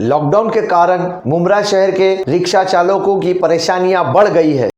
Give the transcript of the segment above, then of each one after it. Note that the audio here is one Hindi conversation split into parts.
लॉकडाउन के कारण मुमरा शहर के रिक्शा चालकों की परेशानियां बढ़ गई है।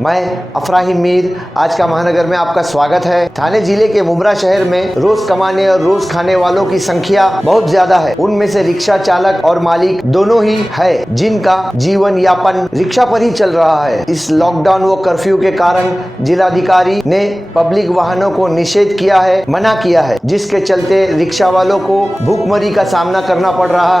मैं अफराहिम मीर, आज का महानगर में आपका स्वागत है। थाने जिले के मुमरा शहर में रोज कमाने और रोज खाने वालों की संख्या बहुत ज्यादा है। उनमें से रिक्शा चालक और मालिक दोनों ही है, जिनका जीवन यापन रिक्शा पर ही चल रहा है। इस लॉकडाउन व कर्फ्यू के कारण जिलाधिकारी ने पब्लिक वाहनों को निषेध किया है, मना किया है, जिसके चलते रिक्शा वालों को भूखमरी का सामना करना पड़ रहा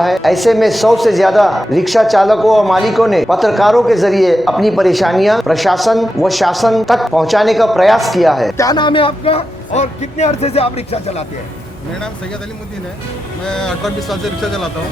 है। ऐसे में 100 से ज्यादा रिक्शा चालकों और मालिकों ने पत्रकारों के जरिए अपनी परेशानियां प्रशासन व शासन तक पहुंचाने का प्रयास किया है। क्या नाम है आपका और कितने अरसे से आप रिक्शा चलाते हैं? मेरा नाम सैयद अलीमुद्दीन है। मैं 18-20 साल से रिक्शा चलाता हूँ।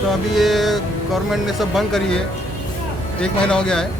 तो अभी ये गवर्नमेंट ने सब बंद करी है, 1 महीना हो गया है।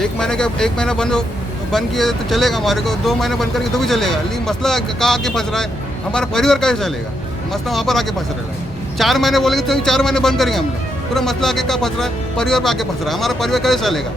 1 महीना बंद किए तो चलेगा, हमारे को 2 महीने बंद करके तो भी चलेगा। लेकिन मसला कहाँ आके फंस रहा है, हमारा परिवार कैसे चलेगा? मसला वहाँ पर आके फंस रहा है। 4 महीने बोलेंगे तो 4 महीने बंद करेंगे हमने, पूरा मसला आके कहाँ फंस रहा है, परिवार पर आके फंस रहा है। हमारा परिवार कैसे चलेगा?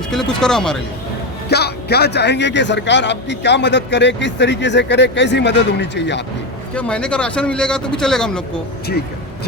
इसके लिए कुछ करो हमारे लिए। क्या चाहेंगे कि सरकार आपकी क्या मदद करे, किस तरीके से करे, कैसी मदद होनी चाहिए आपकी? क्या महीने का राशन मिलेगा तो भी चलेगा हम लोग को। ठीक है।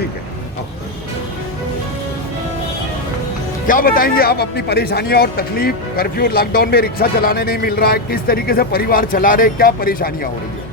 क्या बताएंगे आप अपनी परेशानियां और तकलीफ? कर्फ्यू और लॉकडाउन में रिक्शा चलाने नहीं मिल रहा है, किस तरीके से परिवार चला रहे, क्या परेशानियां हो रही है?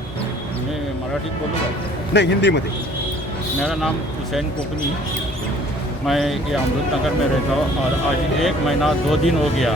मैं मराठी बोलूँगा? नहीं, हिंदी में। मेरा नाम हुसैन कोकनी, मैं ये अमृतनगर में रहता हूँ और आज 1 महीना 2 दिन हो गया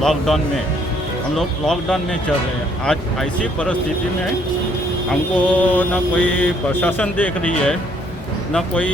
लॉकडाउन में। हम लोग लॉकडाउन में चल रहे हैं। आज ऐसी परिस्थिति में हमको न कोई प्रशासन देख रही है, न कोई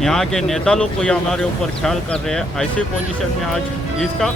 यहाँ के नेता लोग कोई हमारे ऊपर ख्याल कर रहे हैं। ऐसी पोजीशन में आज इसका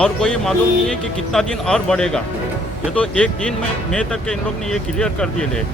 और कोई मालूम नहीं है कि कितना दिन और बढ़ेगा। ये तो 1 दिन मई तक के इन लोग ने ये क्लियर कर दिए थे,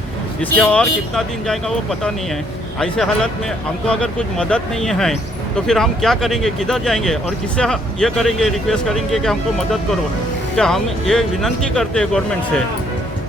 इसके और कितना दिन जाएगा वो पता नहीं है। ऐसे हालत में हमको अगर कुछ मदद नहीं है तो फिर हम क्या करेंगे, किधर जाएंगे और किससे ये करेंगे, रिक्वेस्ट करेंगे कि हमको मदद करो? क्या हम ये विनती करते हैं गवर्नमेंट से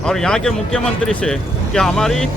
और यहाँ के मुख्यमंत्री से कि हमारी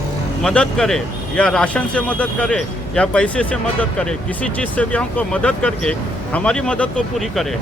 मदद करे, या राशन से मदद करे या पैसे से मदद करे, किसी चीज़ से भी हमको मदद करके हमारी मदद को पूरी करे,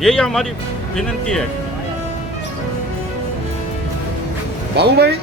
यही हमारी विनती है। बाबू भाई,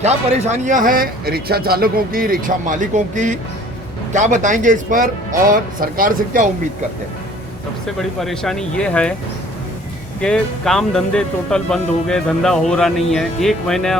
क्या परेशानियां हैं रिक्शा चालकों की, रिक्शा मालिकों की, क्या बताएंगे इस पर और सरकार से क्या उम्मीद करते हैं? सबसे बड़ी परेशानी ये है कि काम धंधे टोटल बंद हो गए, धंधा हो रहा नहीं है। 1 महीना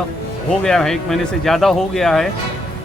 हो गया है, 1 महीने से ज़्यादा हो गया है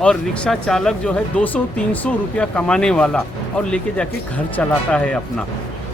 और रिक्शा चालक जो है 200-300 रुपया कमाने वाला और लेके जाके घर चलाता है अपना,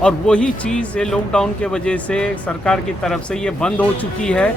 और वही चीज़ ये लॉकडाउन के वजह से सरकार की तरफ से ये बंद हो चुकी है।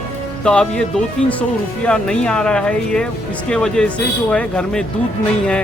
तो अब ये 200-300 रुपया नहीं आ रहा है। ये इसके वजह से जो है घर में दूध नहीं है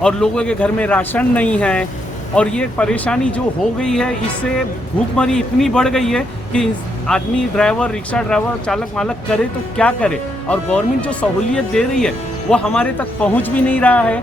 और लोगों के घर में राशन नहीं है, और ये परेशानी जो हो गई है इससे भूखमरी इतनी बढ़ गई है कि आदमी ड्राइवर, रिक्शा ड्राइवर, चालक मालक करे तो क्या करे। और गवर्नमेंट जो सहूलियत दे रही है वो हमारे तक पहुंच भी नहीं रहा है।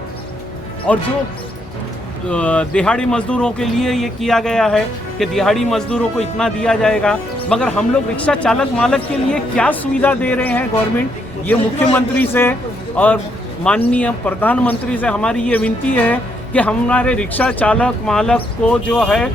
और जो दिहाड़ी मजदूरों के लिए ये किया गया है कि दिहाड़ी मजदूरों को इतना दिया जाएगा, मगर हम लोग रिक्शा चालक मालक के लिए क्या सुविधा दे रहे हैं गवर्नमेंट? ये मुख्यमंत्री से और माननीय प्रधानमंत्री से हमारी ये विनती है कि हमारे रिक्शा चालक मालक को जो है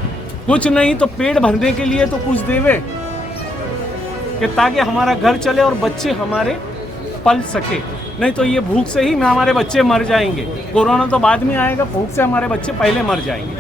कुछ नहीं तो पेट भरने के लिए तो कुछ देवे, कि ताकि हमारा घर चले और बच्चे हमारे पल सके। नहीं तो ये भूख से ही हमारे बच्चे मर जाएंगे। कोरोना तो बाद में आएगा, भूख से हमारे बच्चे पहले मर जाएंगे।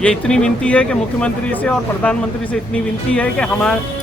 ये इतनी विनती है कि मुख्यमंत्री से और प्रधानमंत्री से इतनी विनती है कि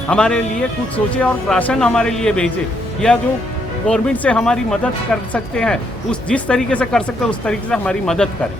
हमारे लिए कुछ सोचे और राशन हमारे लिए भेजे, या जो गवर्नमेंट से हमारी मदद कर सकते हैं उस जिस तरीके से कर सकते हैं उस तरीके से हमारी मदद करें।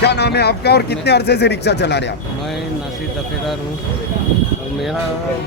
क्या नाम है आपका और कितने अरसे से रिक्शा चला रहे आप? मैं नासिर दफेदार हूँ। और मेरा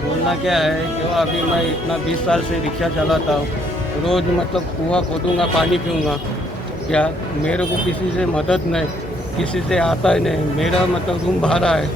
बोलना क्या है कि अभी मैं इतना 20 साल से रिक्शा चलाता हूँ। रोज़ मतलब कुआं खोदूँगा, पानी पीऊँगा, क्या मेरे को किसी से मदद नहीं, किसी से आता ही नहीं। मेरा मतलब रूम भाड़ा है,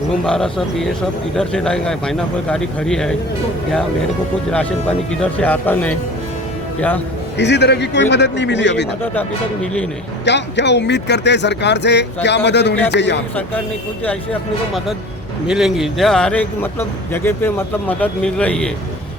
रूम भाड़ा सब ये सब किधर से लाएगा? महीना भर गाड़ी खड़ी है, क्या मेरे को कुछ राशन पानी किधर से आता नहीं, क्या किसी तरह की कोई मदद नहीं मिली? अभी तक मिली नहीं। क्या उम्मीद करते हैं सरकार से? क्या मदद होनी चाहिए आप? सरकार ने कुछ ऐसे अपने को मदद मिलेंगी जो हर एक मतलब जगह पे मतलब मदद मिल रही है।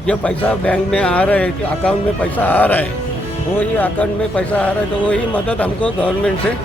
जो पैसा बैंक में आ रहा है, अकाउंट में पैसा आ रहा है, वही अकाउंट में पैसा आ रहा है, तो वही मदद हमको गवर्नमेंट से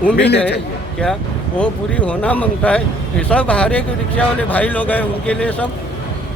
उम्मीद है क्या वो पूरी होना मांगता है। ये सब हर एक रिक्शा वाले भाई लोग हैं, उनके लिए सब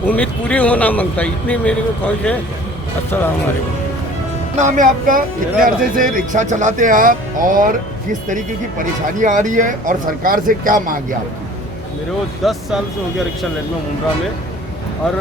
उम्मीद पूरी होना मांगता है, इतनी मेरी को ख्वाहिश है। अस्सलाम वालेकुम। नाम है आपका, कितने अरसे से रिक्शा चलाते हैं आप और किस तरीके की परेशानी आ रही है और सरकार से क्या मांग है आपकी? मेरे को 10 साल से हो गया रिक्शा लेने में मुमरा में, और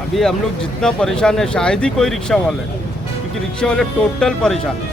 अभी हम लोग जितना परेशान है शायद ही कोई रिक्शा वाला है, क्योंकि रिक्शा वाले टोटल परेशान है।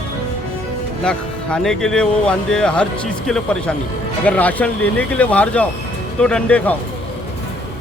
ना खाने के लिए वो वांदे, हर चीज़ के लिए परेशानी। अगर राशन लेने के लिए बाहर जाओ तो डंडे खाओ,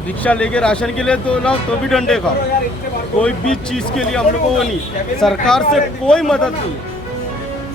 रिक्शा लेके राशन के लिए तो लाओ तो भी डंडे खाओ। कोई भी चीज़ के लिए हम लोग को वो नहीं, सरकार से कोई मदद नहीं है।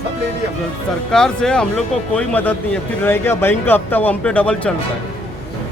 सब ले लिया सरकार से हम लोग को कोई मदद नहीं है। फिर रह गया बैंक का हफ्ता, वो हम पे डबल चलता है,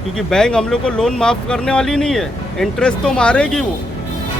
क्योंकि बैंक हम लोग को लोन माफ़ करने वाली नहीं है। इंटरेस्ट तो मारेगी वो,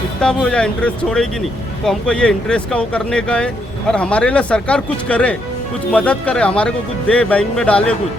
कितना भी हो जाए इंटरेस्ट छोड़ेगी नहीं। तो हमको ये इंटरेस्ट का वो करने का है, और हमारे लिए सरकार कुछ करे, कुछ मदद करे, हमारे को कुछ दे, बैंक में डाले कुछ,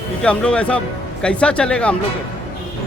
क्योंकि हम लोग ऐसा कैसा चलेगा हम लोग,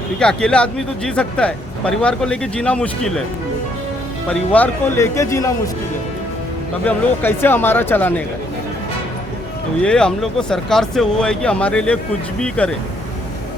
क्योंकि अकेले आदमी तो जी सकता है, परिवार को लेके जीना मुश्किल है। परिवार को लेके जीना मुश्किल है, तभी हम लोग को कैसे हमारा चलाने का। तो ये हम लोग को सरकार से वो है कि हमारे लिए कुछ भी करे,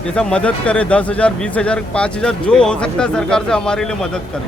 जैसा मदद करे, 10,000, 20,000, 5,000 जो हो सकता है सरकार से हमारे लिए मदद करे,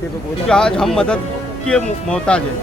क्योंकि आज हम मदद के मोहताज हैं।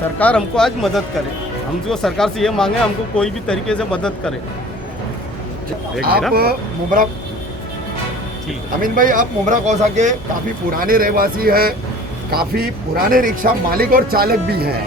सरकार हमको आज मदद करे, हमको सरकार से ये मांगे हमको कोई भी तरीके से मदद करे। आप मुमरा, अमीन भाई आप मुमरा कौसा के काफ़ी पुराने रहवासी हैं, काफ़ी पुराने रिक्शा मालिक और चालक भी हैं,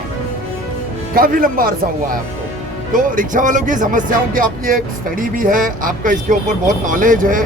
काफ़ी लंबा अरसा हुआ है आपको, तो रिक्शा वालों की समस्याओं की आपकी एक स्टडी भी है, आपका इसके ऊपर बहुत नॉलेज है,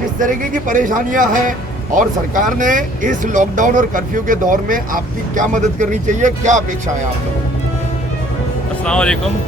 किस तरीके की परेशानियां हैं और सरकार ने इस लॉकडाउन और कर्फ्यू के दौर में आपकी क्या मदद करनी चाहिए, क्या अपेक्षा है आप लोगों को? अस्सलाम वालेकुम।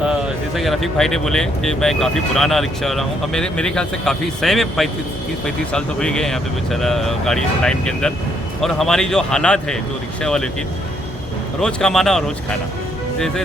जैसा कि रफ़ीक भाई ने बोले कि मैं काफ़ी पुराना रिक्शा वाला हूँ, और मेरे ख्याल से काफ़ी सही में 30-35 साल तो हो ही गए यहाँ पे बेचारा गाड़ी लाइन के अंदर। और हमारी जो हालात है जो रिक्शा वाले की, रोज़ कमाना और रोज़ खाना, जैसे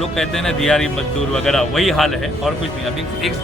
लोग कहते हैं ना दिहाड़ी मजदूर वगैरह, वही हाल है और कुछ नहीं। अभी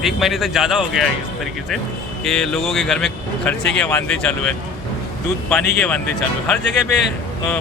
एक महीने से ज़्यादा हो गया है इस तरीके से कि लोगों के घर में खर्चे के वांदे चालू है, दूध पानी के वांदे चालू है, हर जगह पे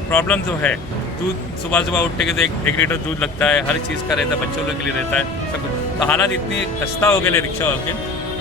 प्रॉब्लम तो है। दूध सुबह उठने के तो एक लीटर दूध लगता है, हर चीज़ का रहता है, बच्चों लोग के लिए रहता है सब कुछ। तो हालात इतनी खस्ता हो गए रिक्शा वालों के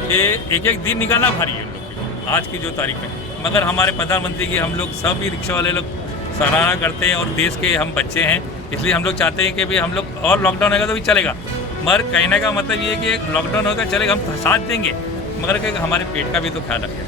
कि एक एक दिन निकालना भारी है उन लोग के आज की जो तारीख में। मगर हमारे प्रधानमंत्री की हम लोग सब भी रिक्शा वाले लोग सराहना करते हैं, और देश के हम बच्चे हैं, इसलिए हम लोग चाहते हैं कि भाई हम लोग, और लॉकडाउन होगा तो भी चलेगा, मगर कहने का मतलब ये है कि लॉकडाउन होगा चलेगा, हम साथ देंगे, मगर कि हमारे पेट का भी तो ख्याल रखें,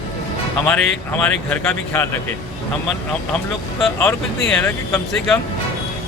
हमारे घर का भी ख्याल रखें। हम लोग का और कुछ नहीं है ना कि कम से कम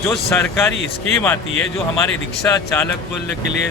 जो सरकारी स्कीम आती है, जो हमारे रिक्शा चालक के लिए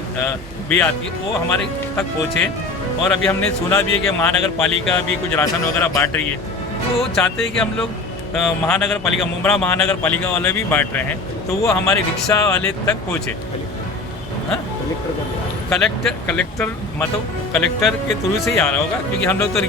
भी आती है, वो हमारे तक पहुँचे। और अभी हमने सुना भी है कि महानगर पालिका भी कुछ राशन वगैरह बांट रही है, तो चाहते हैं कि हम लोग महानगर पालिका, मुमरा महानगर पालिका वाले भी बांट रहे हैं, तो वो हमारे रिक्शा वाले तक पहुँचे। कलेक्टर मतलब कलेक्टर के थ्रू से ही आ रहा होगा, क्योंकि हम लोग तो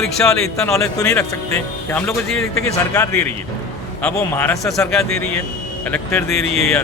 रिक्शा वाले इतना नॉलेज तो नहीं रख सकते कि हम लोग को ये देखते कि सरकार दे रही है, अब वो महाराष्ट्र सरकार दे रही है, कलेक्टर दे रही है, या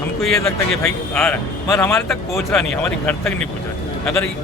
हमको ये लगता है कि भाई आ रहा है, मगर हमारे तक पहुंच रहा नहीं, हमारे घर तक नहीं पहुंच रहा।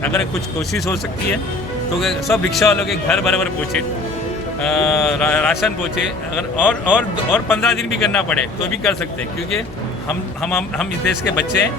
अगर कुछ कोशिश हो सकती है तो सब रिक्शा वालों के घर बराबर पहुँचे, राशन पहुँचे, अगर और 15 दिन भी करना पड़े तो भी कर सकते हैं, क्योंकि हम इस देश के बच्चे हैं,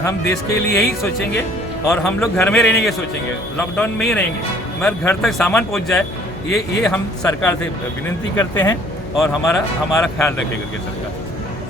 हम देश के लिए ही सोचेंगे, और हम लोग घर में रहने के सोचेंगे, लॉकडाउन में ही रहेंगे, मगर घर तक सामान पहुंच जाए, ये हम सरकार से विनती करते हैं, और हमारा ख्याल रखे करके सरकार।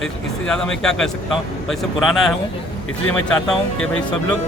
इससे ज़्यादा मैं क्या कर सकता हूँ, वैसे पुराना हूँ, इसलिए मैं चाहता हूँ कि भाई सब लोग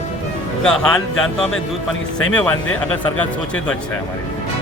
का हाल जानता हूँ, मैं दूध पानी सही में बांध दे, अगर सरकार सोचे तो अच्छा है हमारे लिए।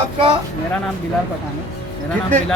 आपका मेरा नाम बिलाल पठान है।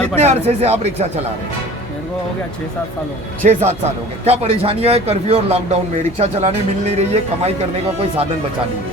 कितने अरसे से आप रिक्शा चला रहे हैं? मेरे को हो गया 6-7 साल हो गए। 6-7 साल हो गए। क्या परेशानियां है कर्फ्यू और लॉकडाउन में? रिक्शा चलाने मिल नहीं रही है, कमाई करने का कोई साधन बचा नहीं है।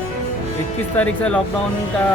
21 तारीख से लॉकडाउन का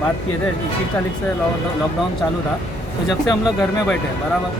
बात किए थे, 21 तारीख से लॉकडाउन चालू था, तो जब से हम लोग घर में बैठे हैं बराबर,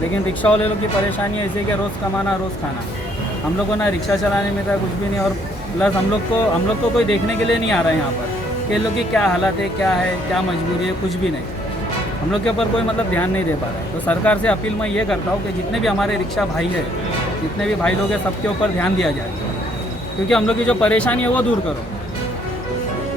लेकिन रिक्शा वाले लोग की परेशानी ऐसी कि रोज़ कमाना रोज़ खाना, हम लोग को ना रिक्शा चलाने में था कुछ भी नहीं, और प्लस हम लोग को कोई देखने के लिए नहीं आ रहा है यहाँ पर कि लोग की क्या हालत है, क्या मजबूरी है, कुछ भी नहीं, हम लोग के ऊपर कोई मतलब ध्यान नहीं दे पा रहा है। तो सरकार से अपील मैं ये करता हूँ कि जितने भी हमारे रिक्शा भाई है, जितने भी भाई लोग हैं, सबके ऊपर ध्यान दिया जाए, क्योंकि हम लोग की जो परेशानी है वो दूर करो,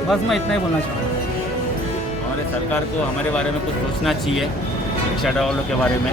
बस मैं इतना ही बोलना चाहूँगा। हमारे सरकार को हमारे बारे में कुछ सोचना चाहिए, रिक्शा वालों के बारे में,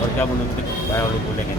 और क्या बोलूँ भाई वालों बोलेंगे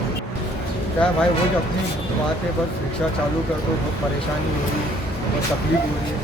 क्या है भाई, वो जो अपनी बात है, बस रिक्शा चालू कर दो, बहुत परेशानी हो रही है, बहुत तकलीफ हो रही है,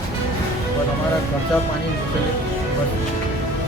बस हमारा खर्चा पानी चले बस।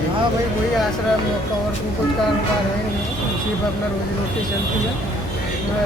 हाँ भाई, वही आसरा मौका और कुछ कारोबार है नहीं, उसी पर अपना रोजी रोटी चलती है।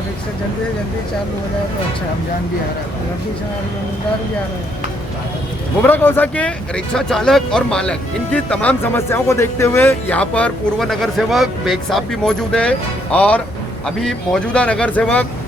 रिक्शा जल्दी से जल्दी चालू हो जाए तो अच्छा। रमजान भी आ रहा है, रमजान भी आ रहा है। मुमरा कौसा के रिक्शा चालक और मालक इनकी तमाम समस्याओं को देखते हुए यहाँ पर पूर्व नगर सेवक बेग साहब भी मौजूद है और अभी मौजूदा नगर सेवक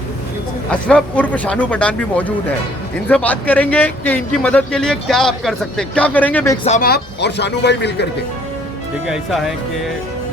अशरफ उर्फ शानू पठान भी मौजूद है। इनसे बात करेंगे कि इनकी मदद के लिए क्या आप कर सकते हैं, क्या करेंगे बेग साहब आप और शानू भाई मिल करके। देखिए, ऐसा है कि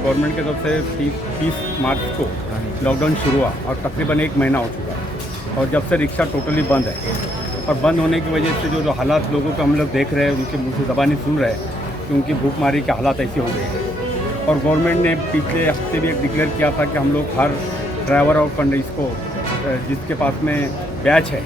गवर्नमेंट की तरफ से 30 मार्च को लॉकडाउन शुरू हुआ और तकरीबन 1 महीना हो चुका है और जब से रिक्शा टोटली बंद है और बंद होने की वजह से जो हालात लोगों को हम लोग देख रहे हैं, उनके मुँह से ज़बानी सुन रहे हैं कि उनकी भूखमारी के हालात ऐसे हो गए हैं। और गवर्नमेंट ने पिछले हफ्ते भी एक डिक्लेयर किया था कि हम लोग हर ड्राइवर और इसको जिसके पास में बैच है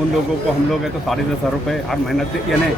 उन लोगों को हम लोग है तो 10,500 रुपये हर महीने से, यानी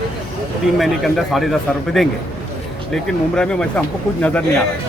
3 महीने के अंदर 10,500 रुपये देंगे। लेकिन मुमरा में वैसे हमको कुछ नज़र नहीं आ रहा है,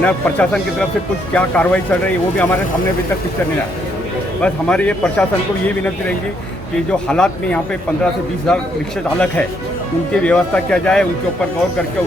न प्रशासन की तरफ से कुछ क्या कार्रवाई चल रही है वो भी हमारे सामने अभी तक पिक्चर नहीं आ रहा। बस हमारी ये प्रशासन को ये विनती रहेगी कि जो हालात में यहाँ पे 15 से 20 हज़ार रिक्शा चालक है उनकी व्यवस्था किया जाए, उनके ऊपर गौर करके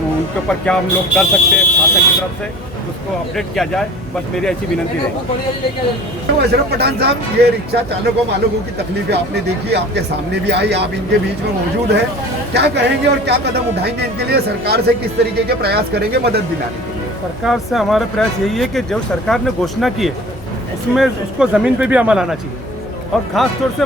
उनके ऊपर क्या हम लोग कर सकते हैं शासन की तरफ से उसको अपडेट किया जाए। बस मेरी ऐसी विनती रहेगी। तो अशरफ पठान साहब, ये रिक्शा चालकों मालकों की तकलीफें आपने देखी, आपके सामने भी आई, आप इनके बीच में मौजूद है, क्या कहेंगे और क्या कदम उठाएंगे इनके लिए? सरकार से किस तरीके के प्रयास करेंगे मदद दिलाने के लिए? सरकार से हमारा प्रयास यही है कि जो सरकार ने घोषणा की है उसमें उसको ज़मीन पे भी अमल आना चाहिए और ख़ास तौर से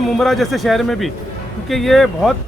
मुमरा जैसे शहर में भी, क्योंकि ये बहुत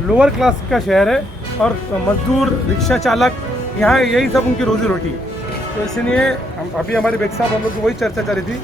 लोअर क्लास का शहर है और मजदूर रिक्शा चालक यहाँ यही सब उनकी रोजी रोटी है। तो इसलिए हम अभी हमारे बेग साहब हम लोग को वही चर्चा चल रही थी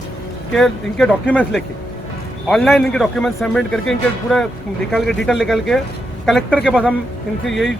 कि इनके डॉक्यूमेंट्स लेके ऑनलाइन इनके डॉक्यूमेंट्स सबमिट करके इनके पूरा डिटेल निकाल के कलेक्टर के पास हम इनसे यही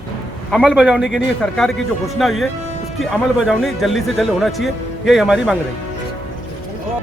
अमल बजावनी के लिए सरकार की जो घोषणा हुई है उसकी अमल बजावनी जल्दी से जल्द होना चाहिए, यही हमारी मांग रही है।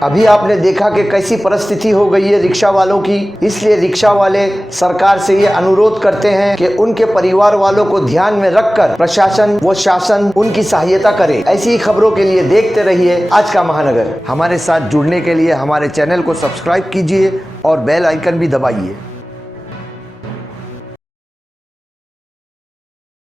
अभी आपने देखा कि कैसी परिस्थिति हो गई है रिक्शा वालों की, इसलिए रिक्शा वाले सरकार से ये अनुरोध करते हैं कि उनके परिवार वालों को ध्यान में रखकर प्रशासन व शासन उनकी सहायता करे। ऐसी ही खबरों के लिए देखते रहिए आज का महानगर। हमारे साथ जुड़ने के लिए हमारे चैनल को सब्सक्राइब कीजिए और बेल आइकन भी दबाइए।